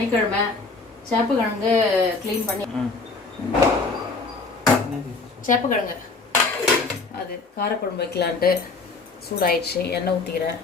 சனிக்கிழமை சேப்பக்கிழங்கு க்ளீன் பண்ணி சேப்பக்கிழங்கு அது காரக்குழம்பு வைக்கலான்ட்டு சூடாயிடுச்சு. எண்ணெய் ஊற்றிக்கிறேன்.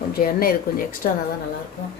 கொஞ்சம் எண்ணெய் இது கொஞ்சம் எக்ஸ்ட்ரா இருந்தால் தான் நல்லாயிருக்கும்.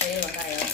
வெங்காயம்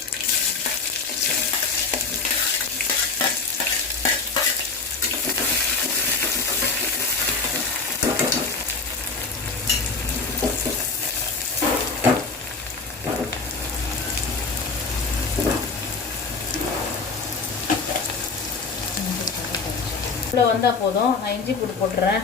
இவ்வளோ வந்தால் போதும். நான் இஞ்சி பூண்டு போட்டுறேன்.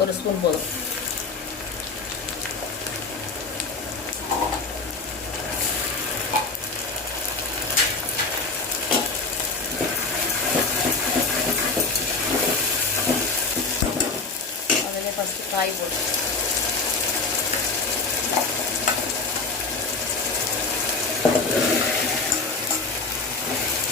1 ஸ்பூன் போதும். அதில் ஃபஸ்ட்டு காய் போட்டு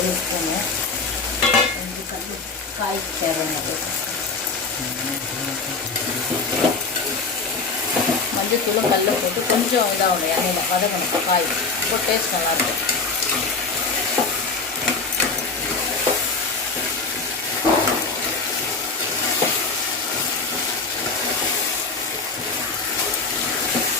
ஒரு ஸ்பூனு காய்க்கு தேவையானது மஞ்சத்தூளும் கல்ல போட்டு கொஞ்சம் இதாகணும். எண்ணெயில் வதங்கணும் காய். இப்போ டேஸ்ட் நல்லாயிருக்கும்.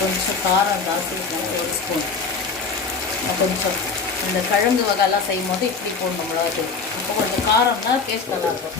கொஞ்சம் காரம் ஜாஸ்தி இருக்கணும். 1 ஸ்பூன். கொஞ்சம் இந்த கிழங்கு வகைலாம் செய்யும் போது இப்படி போடணும் மிளகாத்தூள். இப்போ கொஞ்சம் காரம்னா டேஸ்ட் நல்லாயிருக்கும்.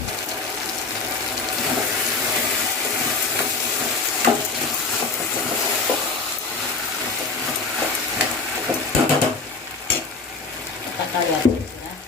தக்காளி அரைச்சிருக்கேன்.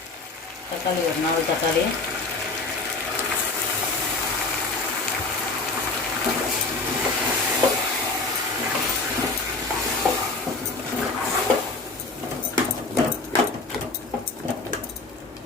தக்காளி ஒரு 4 தக்காளி.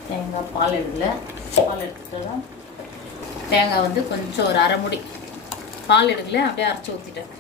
தேங்காய் பால் எடுத்துட்டோம். தேங்காய் வந்து கொஞ்சம் ஒரு அரை முடி பால் எடுக்கல, அப்படியே அரைச்சி ஊற்றிட்டேன்.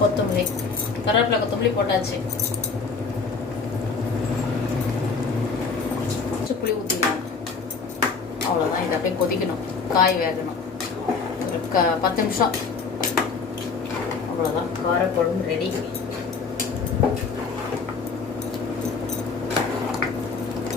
கொத்தமல்லி, கருவேப்பிலை, கொத்தமல்லி போட்டாச்சு. புளி ஊற்றிக்கலாம். அவ்வளோதான். இது அப்படியே கொதிக்கணும். காய் வேகணும். ஒரு 10 நிமிஷம். அவ்வளோதான். காரக்குழம்பு ரெடி.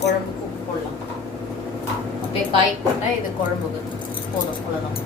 குழம்புக்கு உப்பு போடலாம். அப்படியே காய் போட்டால் இது குழம்புக்கு போதும். அவ்வளோதான்.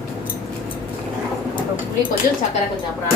அப்புறம் புளி கொஞ்சம், சர்க்கரை கொஞ்சம், அப்புறம்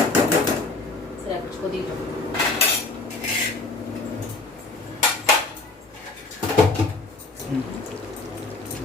சரி அப்படி கொதிக்கட்டும்.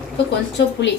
இப்போ கொஞ்சம் புளி.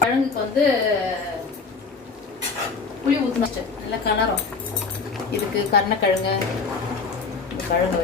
கிழங்குக்கு வந்து புளி ஊற்றினா நல்லா கலரும். இதுக்கு கருணக்கிழங்கு, கிழங்கு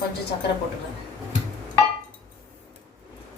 கொஞ்சம் சர்க்கரை போட்டுக்கலாம்.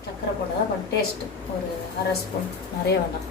சர்க்கரை போட்டால் தான் கொஞ்சம் டேஸ்ட்டு. ஒரு அரை ஸ்பூன், நிறைய வேண்டாம்.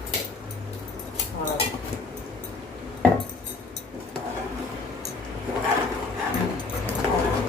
அவ்வளோதான்.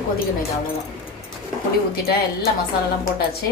கொதிக்கணும். இது அவ்வளோதான். புளி ஊற்றிட்டேன். எல்லா மசாலாலாம் போட்டாச்சு.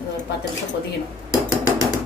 இது ஒரு 10 நிமிஷம் கொதிக்கணும்.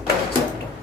கொதிச்சு வரட்டும்.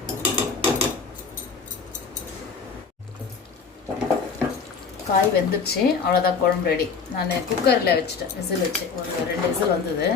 காய் வெந்துடுச்சு. அவ்வளோதான். குழம்பு ரெடி. நான் குக்கரில் வச்சுட்டேன். விசில் வச்சு ஒரு 2 விசில் வந்தது.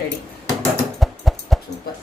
ரெடி. சூப்பர்.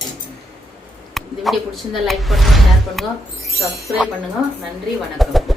இந்த வீடியோ பிடிச்சிருந்தா லைக் பண்ணுங்கள், ஷேர் பண்ணுங்கள், சப்ஸ்கிரைப் பண்ணுங்கள். நன்றி, வணக்கம்.